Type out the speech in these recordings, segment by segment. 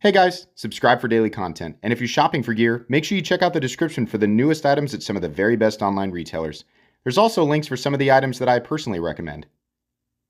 Hey guys, subscribe for daily content. And if you're shopping for gear, make sure you check out the description for the newest items at some of the very best online retailers. There's also links for some of the items that I personally recommend.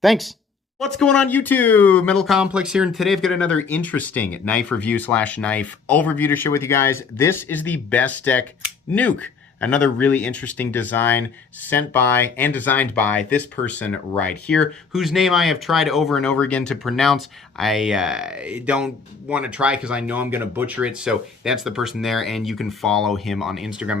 Thanks! What's going on YouTube? Metal Complex here, and today I've got another interesting knife review slash knife overview to share with you guys. This is the Bestech Nuke. Another really interesting design sent by and designed by this person right here, whose name I have tried over and over again to pronounce. I don't want to try because I know I'm going to butcher it. So that's the person there, and you can follow him on Instagram.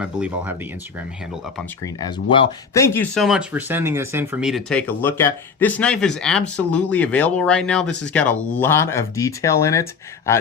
I believe I'll have the Instagram handle up on screen as well. Thank you so much for sending this in for me to take a look at. This knife is absolutely available right now. This has got a lot of detail in it.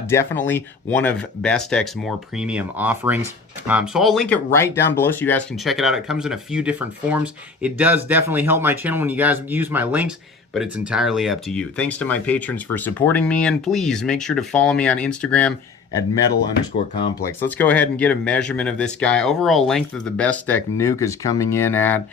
Definitely one of Bestech's more premium offerings. So I'll link it right down below so you guys can check it out. It comes in a few different forms. It does definitely help my channel when you guys use my links, but it's entirely up to you. Thanks to my patrons for supporting me, and please make sure to follow me on Instagram at metal_complex. Let's go ahead and get a measurement of this guy. Overall length of the Bestech Nuke is coming in at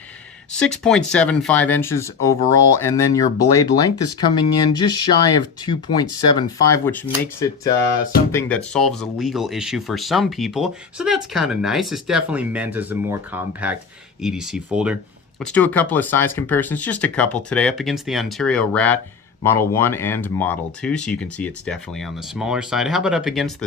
6.75 inches overall, and then your blade length is coming in just shy of 2.75, which makes it something that solves a legal issue for some people. So that's kind of nice. It's definitely meant as a more compact EDC folder. Let's do a couple of size comparisons, just a couple today, up against the Ontario Rat Model 1 and Model 2, so you can see it's definitely on the smaller side. How about up against the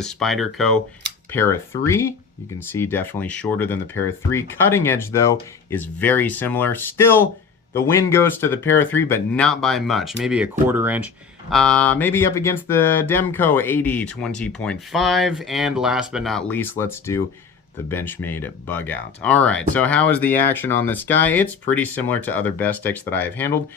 Spyderco Para 3? You can see definitely shorter than the Para 3. Cutting edge, though, is very similar. Still, the win goes to the Para 3, but not by much. Maybe a quarter inch. Maybe up against the Demco 80 20.5. And last but not least, let's do the Benchmade Bug Out. All right, so how is the action on this guy? It's pretty similar to other Bestechs that I have handled.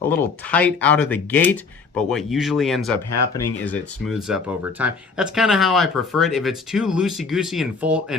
A little tight out of the gate, but what usually ends up happening is it smooths up over time. That's kind of how I prefer it. If it's too loosey-goosey and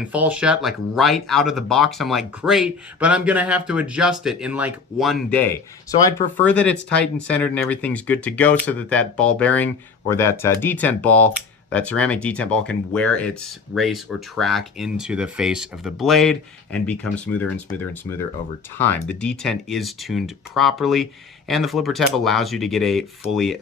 fall shut, like right out of the box, I'm like, great, but I'm gonna have to adjust it in like one day. So I'd prefer that it's tight and centered and everything's good to go, so that that ball bearing or that detent ball, that ceramic detent ball, can wear its race or track into the face of the blade and become smoother and smoother and smoother over time. The detent is tuned properly, and the flipper tab allows you to get a fully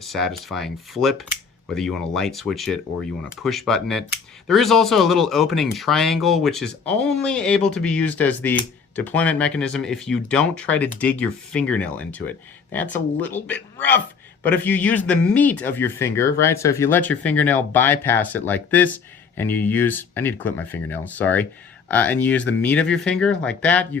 satisfying flip, whether you want to light switch it or you want to push button it. There is also a little opening triangle, which is only able to be used as the deployment mechanism if you don't try to dig your fingernail into it. That's a little bit rough. But if you use the meat of your finger, right? So if you let your fingernail bypass it like this, and you use, I need to clip my fingernail, sorry. And you use the meat of your finger like that, you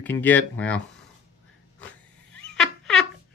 can get, well,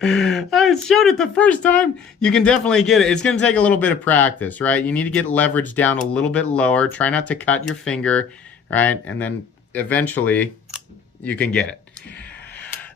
I showed it the first time. You can definitely get it. It's gonna take a little bit of practice, right? You need to get leverage down a little bit lower. Try not to cut your finger, right? And then eventually you can get it.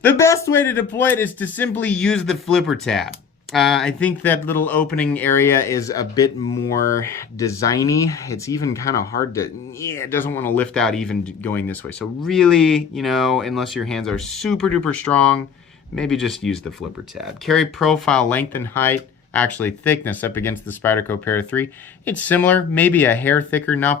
The best way to deploy it is to simply use the flipper tab. I think that little opening area is a bit more designy. It's even kind of hard to, it doesn't want to lift out even going this way. So really, you know, unless your hands are super duper strong, maybe just use the flipper tab. Carry profile length and height, actually thickness up against the Spyderco Para 3. It's similar, maybe a hair thicker, not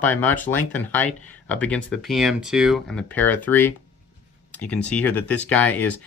by much. Length and height up against the PM2 and the Para 3. You can see here that this guy is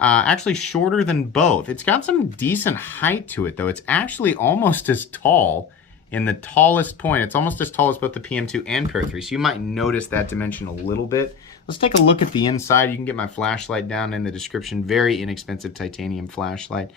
actually shorter than both. It's got some decent height to it, though. It's actually almost as tall in the tallest point. It's almost as tall as both the PM2 and Para 3, so you might notice that dimension a little bit. Let's take a look at the inside. You can get my flashlight down in the description. Very inexpensive titanium flashlight.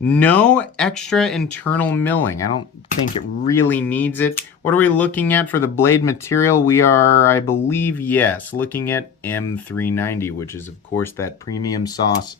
No extra internal milling. I don't think it really needs it. What are we looking at for the blade material? We are, I believe, yes, looking at M390, which is, of course, that premium sauce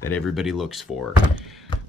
that everybody looks for.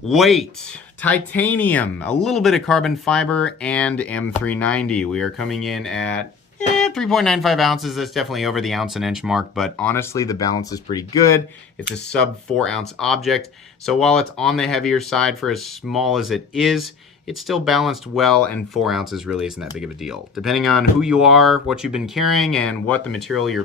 Weight, titanium, a little bit of carbon fiber, and M390. We are coming in at 3.95 ounces. That's definitely over the ounce and inch mark, but honestly, the balance is pretty good. It's a sub 4 ounce object. So while it's on the heavier side for as small as it is, it's still balanced well, and 4 ounces really isn't that big of a deal. Depending on who you are, what you've been carrying, and what the material your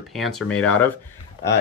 pants are made out of,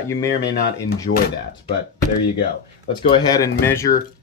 you may or may not enjoy that, but there you go. Let's go ahead and measure.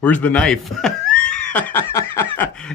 Where's the knife?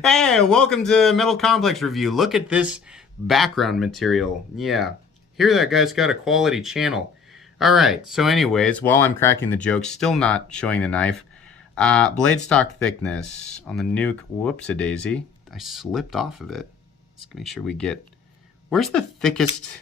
Hey, welcome to Metal Complex Review. Look at this background material. Yeah, hear that guy's got a quality channel. All right, so anyways, while I'm cracking the joke, still not showing the knife, blade stock thickness on the Nuke, whoops-a-daisy, I slipped off of it. Let's make sure we get, where's the thickest?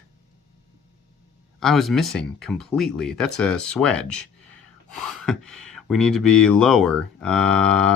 I was missing completely. That's a swedge. We need to be lower.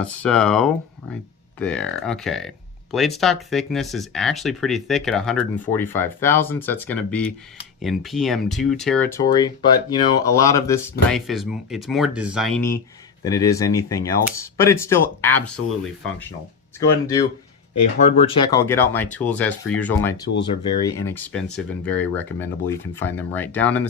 So right there. Okay. Blade stock thickness is actually pretty thick at 145 thousandths. That's going to be in PM2 territory. But, you know, a lot of this knife is, it's more designy than it is anything else. But it's still absolutely functional. Let's go ahead and do a hardware check. I'll get out my tools as per usual. My tools are very inexpensive and very recommendable. You can find them right down in the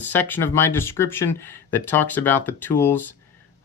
section of my description that talks about the tools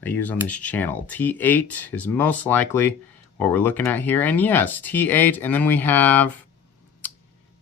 I use on this channel. T8 is most likely what we're looking at here. And yes, T8, and then we have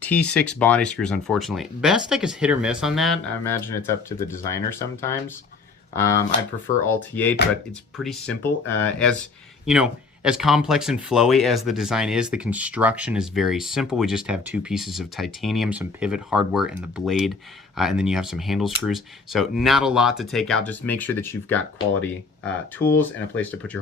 T6 body screws, unfortunately. Bestech is hit or miss on that. I imagine it's up to the designer sometimes. I prefer all T8, but it's pretty simple. As you know, as complex and flowy as the design is, the construction is very simple. We just have two pieces of titanium, some pivot hardware, and the blade, and then you have some handle screws. So not a lot to take out. Just make sure that you've got quality tools and a place to put your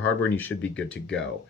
hardware, and you should be good to go.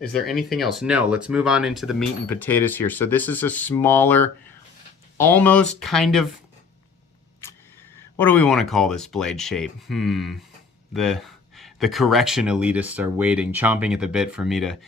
Is there anything else? No. Let's move on into the meat and potatoes here. So this is a smaller, almost kind of, what do we want to call this blade shape? The correction elitists are waiting, chomping at the bit for me to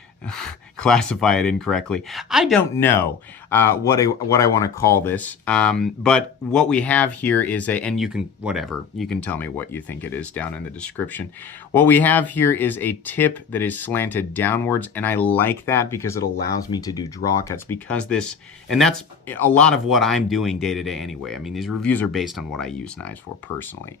classify it incorrectly. I don't know what I want to call this, but what we have here is a, and you can, whatever, you can tell me what you think it is down in the description. What we have here is a tip that is slanted downwards, and I like that because it allows me to do draw cuts, because this, and that's a lot of what I'm doing day to day anyway. I mean, these reviews are based on what I use knives for personally.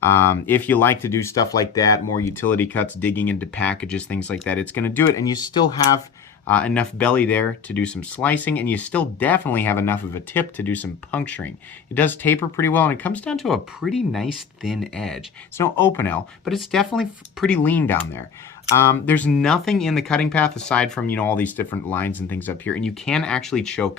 If you like to do stuff like that, more utility cuts, digging into packages, things like that, it's going to do it. And you still have enough belly there to do some slicing, and you still definitely have enough of a tip to do some puncturing. It does taper pretty well, and it comes down to a pretty nice thin edge. It's no open L, but it's definitely pretty lean down there. There's nothing in the cutting path aside from, you know, all these different lines and things up here, and you can actually choke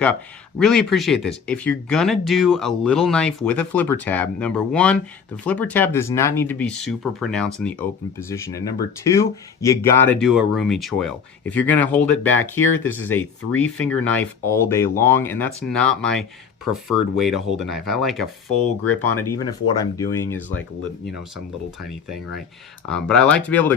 up. Really appreciate this. If you're gonna do a little knife with a flipper tab, number one, the flipper tab does not need to be super pronounced in the open position. And number two, you gotta do a roomy choil. If you're gonna hold it back here, this is a 3-finger knife all day long, and that's not my preferred way to hold a knife. I like a full grip on it, even if what I'm doing is like, you know, some little tiny thing, right? But I like to be able to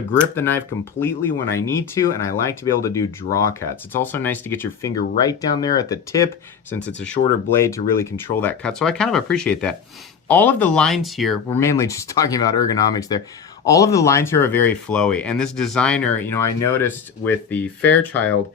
grip the knife completely when I need to, and I like to be able to do draw cuts. It's also nice to get your finger right down there at the tip, since it's a shorter blade, to really control that cut. So I kind of appreciate that. All of the lines here, we're mainly just talking about ergonomics there. All of the lines here are very flowy, and this designer, you know, I noticed with the Fairchild,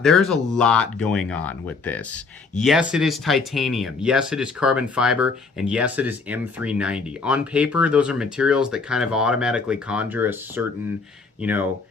there's a lot going on with this. Yes, it is titanium. Yes, it is carbon fiber. And yes, it is M390. On paper, those are materials that kind of automatically conjure a certain, you know,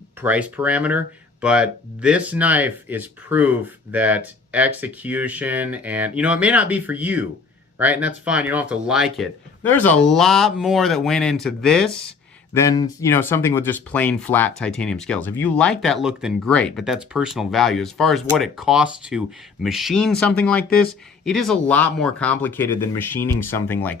price parameter. But this knife is proof that execution and, you know, it may not be for you, right? And that's fine. You don't have to like it. There's a lot more that went into this than, you know, something with just plain flat titanium scales. If you like that look, then great, but that's personal value. As far as what it costs to machine something like this, it is a lot more complicated than machining something like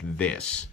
this.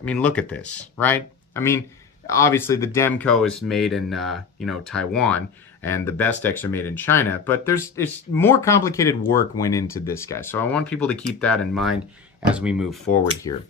I mean, look at this, right? I mean, obviously the Demco is made in, you know, Taiwan, and the Bestechs are made in China, but it's more complicated work went into this guy. So I want people to keep that in mind as we move forward here.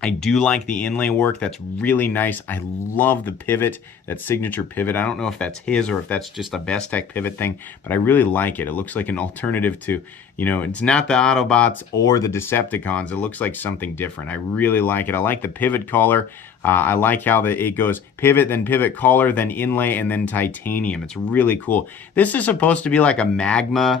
I do like the inlay work. That's really nice. I love the pivot, that signature pivot. I don't know if that's his or if that's just a Bestech pivot thing, but I really like it. It looks like an alternative to, you know, it's not the Autobots or the Decepticons. It looks like something different. I really like it. I like the pivot collar. I like how it goes pivot, then pivot collar, then inlay, and then titanium. It's really cool. This is supposed to be like a magma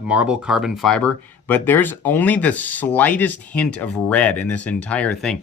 marble carbon fiber, but there's only the slightest hint of red in this entire thing.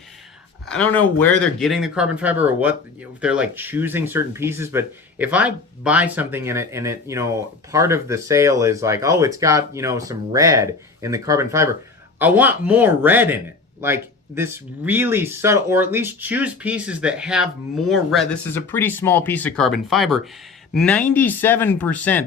I don't know where they're getting the carbon fiber or what, you know, if they're like choosing certain pieces, but if I buy something in it and it, you know, part of the sale is like, oh, it's got, you know, some red in the carbon fiber, I want more red in it. Like this really subtle, or at least choose pieces that have more red. This is a pretty small piece of carbon fiber. 97%,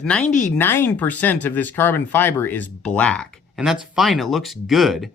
99% of this carbon fiber is black, and that's fine. It looks good,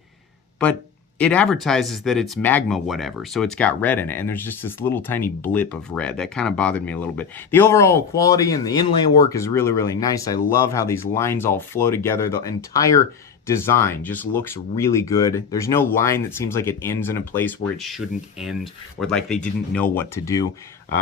but it advertises that it's magma whatever, so it's got red in it, and there's just this little tiny blip of red. That kind of bothered me a little bit. The overall quality and the inlay work is really, really nice. I love how these lines all flow together. The entire design just looks really good. There's no line that seems like it ends in a place where it shouldn't end, or like they didn't know what to do.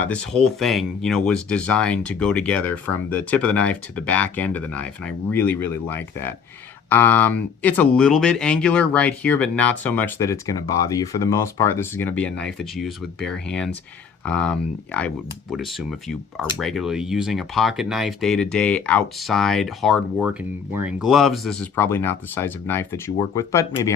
This whole thing, you know, was designed to go together from the tip of the knife to the back end of the knife, and I really, really like that. It's a little bit angular right here, but not so much that it's going to bother you. For the most part, this is going to be a knife that's used with bare hands. I would assume if you are regularly using a pocket knife day to day, outside, hard work, and wearing gloves, this is probably not the size of knife that you work with, but maybe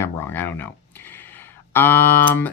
I'm wrong. I don't know.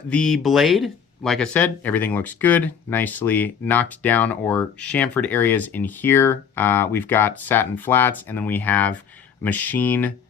The blade, like I said, everything looks good. Nicely knocked down or chamfered areas in here. We've got satin flats, and then we have machine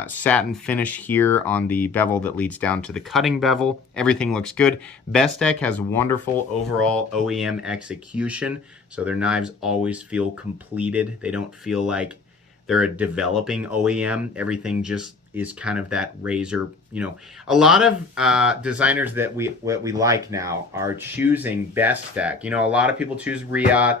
satin finish here on the bevel that leads down to the cutting bevel. Everything looks good. Bestech has wonderful overall OEM execution, so their knives always feel completed. They don't feel like they're a developing OEM. Everything just is kind of that razor, you know. A lot of designers that we like now are choosing Bestech. You know, a lot of people choose Riot.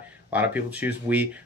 A lot of people choose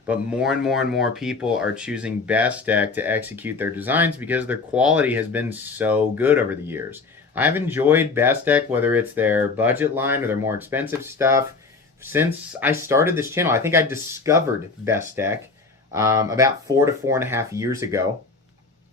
but more and more and more people are choosing Bestech to execute their designs because their quality has been so good over the years. I've enjoyed Bestech, whether it's their budget line or their more expensive stuff. Since I started this channel, I think I discovered Bestech about 4 to 4.5 years ago.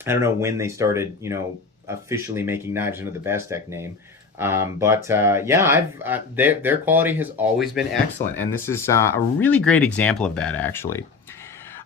I don't know when they started, you know, officially making knives under the Bestech name. Yeah, their quality has always been excellent, and this is a really great example of that, actually.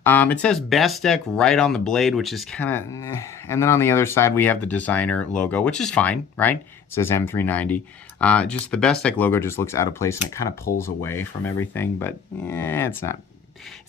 It says Bestech right on the blade, which is kind of, and then on the other side we have the designer logo, which is fine, right? It says M390. Just the Bestech logo just looks out of place, and it kind of pulls away from everything, but it's not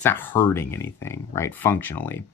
hurting anything, right? Functionally.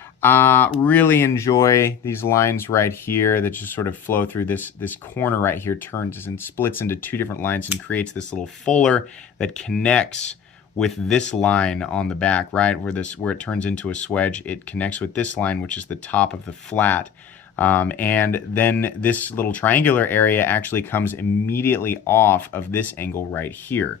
Really enjoy these lines right here that just sort of flow through this corner right here, turns and splits into two different lines and creates this little fuller that connects with this line on the back, right? Where it turns into a swedge, it connects with this line, which is the top of the flat. And then this little triangular area actually comes immediately off of this angle right here.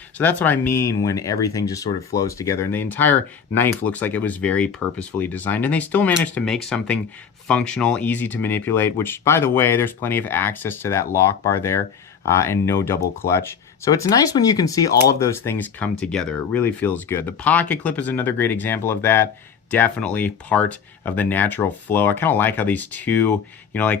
So that's what I mean when everything just sort of flows together. And the entire knife looks like it was very purposefully designed. And they still managed to make something functional, easy to manipulate, which, by the way, there's plenty of access to that lock bar there and no double clutch. So it's nice when you can see all of those things come together. It really feels good. The pocket clip is another great example of that. Definitely part of the natural flow. I kind of like how these two, you know, like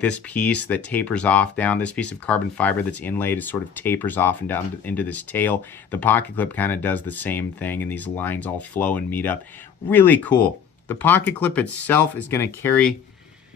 this piece that tapers off down, this piece of carbon fiber that's inlaid is sort of tapers off and down into this tail. The pocket clip kind of does the same thing, and these lines all flow and meet up. Really cool. The pocket clip itself is going to carry,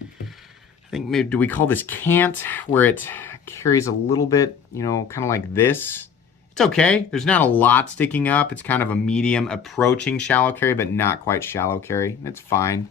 I think maybe, do we call this cant, where it carries a little bit, you know, kind of like this. It's okay. There's not a lot sticking up. It's kind of a medium approaching shallow carry, but not quite shallow carry. It's fine.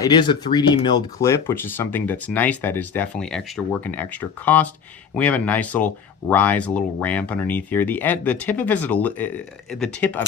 It is a 3D milled clip, which is something that's nice. That is definitely extra work and extra cost. And we have a nice little rise, a little ramp underneath here. The tip of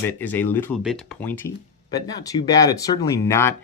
it is a little bit pointy, but not too bad. It's certainly not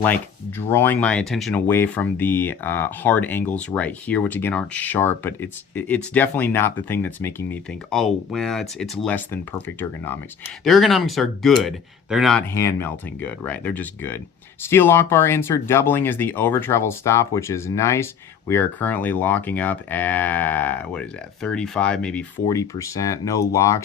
like drawing my attention away from the hard angles right here, which again aren't sharp, but it's definitely not the thing that's making me think, oh, well, it's less than perfect ergonomics. The ergonomics are good. They're not hand melting good, right? They're just good. Steel lock bar insert doubling is the over travel stop, which is nice. We are currently locking up at, what is that, 35, maybe 40%. No lock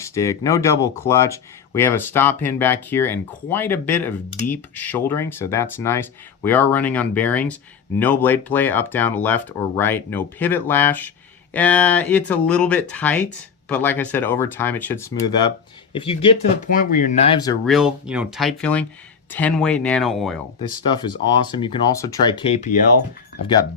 stick, no double clutch. We have a stop pin back here and quite a bit of deep shouldering, so that's nice. We are running on bearings. No blade play, up, down, left, or right. No pivot lash. It's a little bit tight, but like I said, over time it should smooth up. If you get to the point where your knives are real, you know, tight feeling, 10-weight nano oil. This stuff is awesome. You can also try KPL. I've got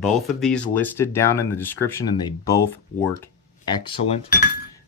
both of these listed down in the description, and they both work excellent.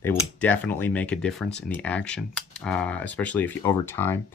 They will definitely make a difference in the action, especially if you over time.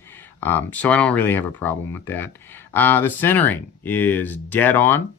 So I don't really have a problem with that. The centering is dead on,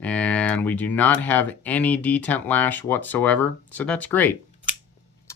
and we do not have any detent lash whatsoever, so that's great.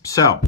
So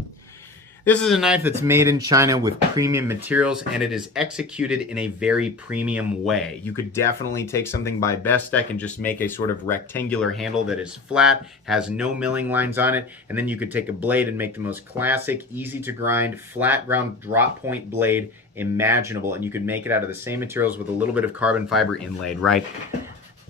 This is a knife that's made in China with premium materials, and it is executed in a very premium way. You could definitely take something by Bestech and just make a sort of rectangular handle that is flat, has no milling lines on it, and then you could take a blade and make the most classic, easy to grind, flat ground drop point blade imaginable, and you could make it out of the same materials with a little bit of carbon fiber inlaid, right?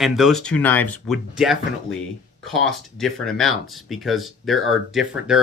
And those two knives would definitely cost different amounts because there are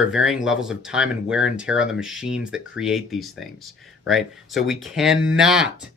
varying levels of time and wear and tear on the machines that create these things, right? So we cannot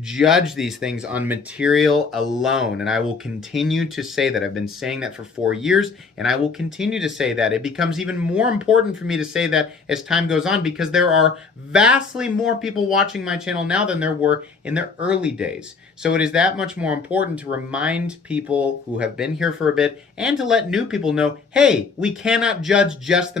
judge these things on material alone, and I will continue to say that. I've been saying that for 4 years, and I will continue to say that. It becomes even more important for me to say that as time goes on because there are vastly more people watching my channel now than there were in the early days. So it is that much more important to remind people who have been here for a bit and to let new people know, hey, we cannot judge just the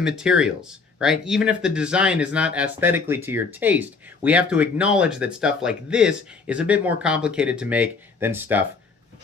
materials, right? Even if the design is not aesthetically to your taste, we have to acknowledge that stuff like this is a bit more complicated to make than stuff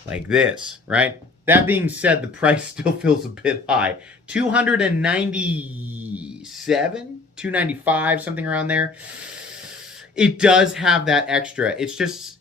like this, right? That being said, the price still feels a bit high. $297, $295, something around there. It does have that extra. It's just,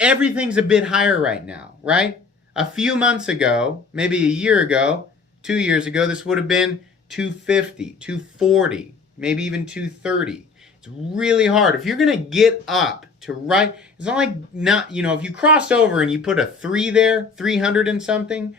everything's a bit higher right now, right? A few months ago, maybe a year ago, 2 years ago, this would have been $250, $240, maybe even $230. It's really hard. If you're going to get up to right, it's not like if you cross over and you put a 3 there, 300 and something,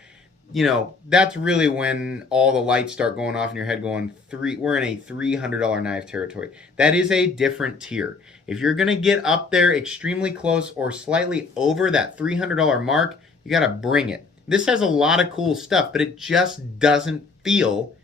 that's really when all the lights start going off in your head going, we're in a $300 knife territory. That is a different tier. If you're going to get up there extremely close or slightly over that $300 mark, you got to bring it. This has a lot of cool stuff, but it just doesn't feel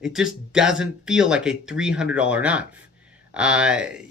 like a $300 knife.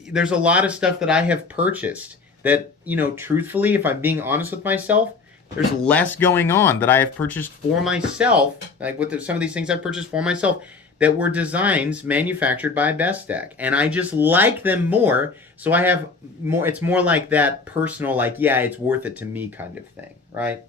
There's a lot of stuff that I have purchased that, truthfully, if I'm being honest with myself, there's less going on that I have purchased for myself, like with some of these things I've purchased for myself that were designs manufactured by Bestech. And I just like them more, so I have more, it's more like that personal, like, yeah, it's worth it to me kind of thing, right?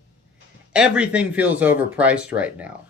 Everything feels overpriced right now.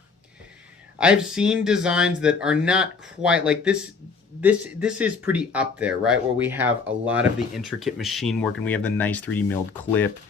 I've seen designs that are not quite like this. This is pretty up there, right? Where we have a lot of the intricate machine work and we have the nice 3D milled clip.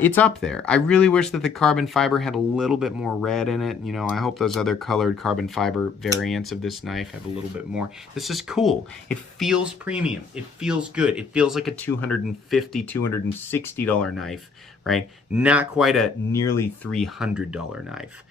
It's up there. I really wish that the carbon fiber had a little bit more red in it. I hope those other colored carbon fiber variants of this knife have a little bit more. This is cool. It feels premium. It feels good. It feels like a $250, $260 knife, right? Not quite a nearly $300 knife.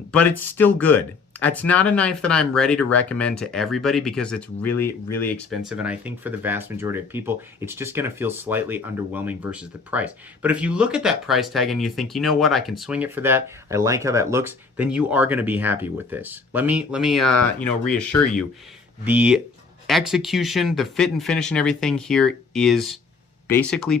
But it's still good. It's not a knife that I'm ready to recommend to everybody because it's really, really expensive, and I think for the vast majority of people, it's just going to feel slightly underwhelming versus the price. But if you look at that price tag and you think, you know what, I can swing it for that, I like how that looks, then you are going to be happy with this. Let me reassure you, the execution, the fit and finish and everything here is basically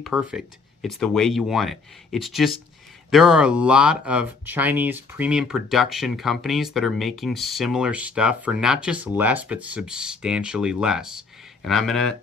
perfect. It's the way you want it. It's just, there are a lot of Chinese premium production companies that are making similar stuff for not just less, but substantially less. And I'm gonna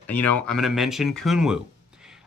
mention Kunwu.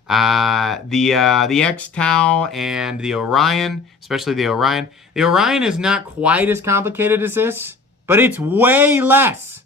The X-Tau and the Orion, especially the Orion. The Orion is not quite as complicated as this, but it's way less.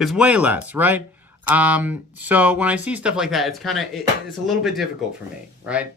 It's way less, right? So when I see stuff like that, it's a little bit difficult for me, right?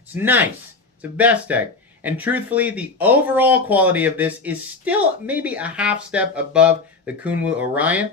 It's nice. It's a Bestech. And truthfully, the overall quality of this is still maybe a half step above the Kunwu Orion.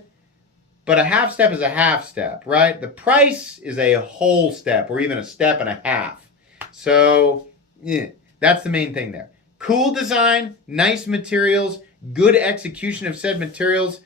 But a half step is a half step, right? The price is a whole step or even a step and a half. So, yeah, that's the main thing there. Cool design, nice materials, good execution of said materials.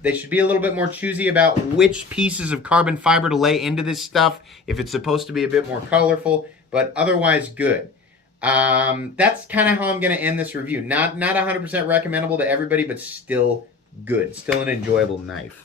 They should be a little bit more choosy about which pieces of carbon fiber to lay into this stuff if it's supposed to be a bit more colorful. But otherwise good. That's kind of how I'm going to end this review. Not 100% recommendable to everybody, but still good. Still an enjoyable knife.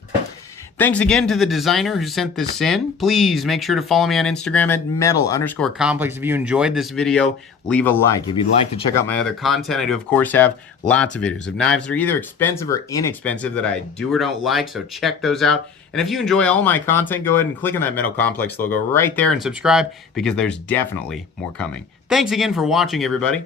Thanks again to the designer who sent this in. Please make sure to follow me on Instagram at metal_complex. If you enjoyed this video, leave a like. If you'd like to check out my other content, I do, of course, have lots of videos of knives that are either expensive or inexpensive that I do or don't like, so check those out. And if you enjoy all my content, go ahead and click on that Metal Complex logo right there and subscribe because there's definitely more coming. Thanks again for watching, everybody,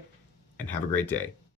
and have a great day.